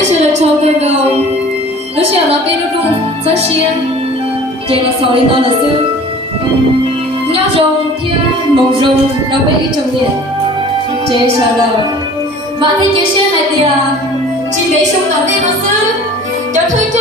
必须得超这个，而且那边的路这些，这个手里拿的是，鸟中天梦中那边一整年，接下来，马蹄这些还得啊，只没胸那边的是，要推动，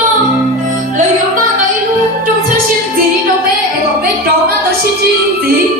旅游那个一路中车心地那边一个被撞啊都是经济，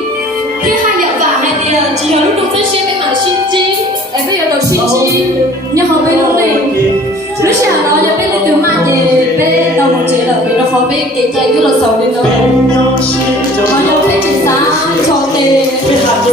天还了吧还得啊，只要路中车心没买心机，哎不要到心机，你好被弄嘞。lúc sáng đó giờ bé đi từ mai về bé đầu một chế là vì nó khó bé cái chạy cứ là sầu lên đó mà giờ bé chỉ sáng cho tê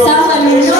sáng là mình nó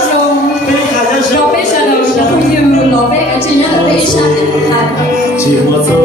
rồi bé sẽ đầu nó không như nó bé cái chuyện là bé sáng thì không thành chỉ một giờ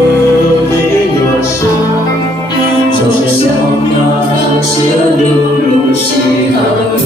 bé nhỏ sáng trong sẽ không ngờ sẽ lưu lưu sẽ hằng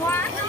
What?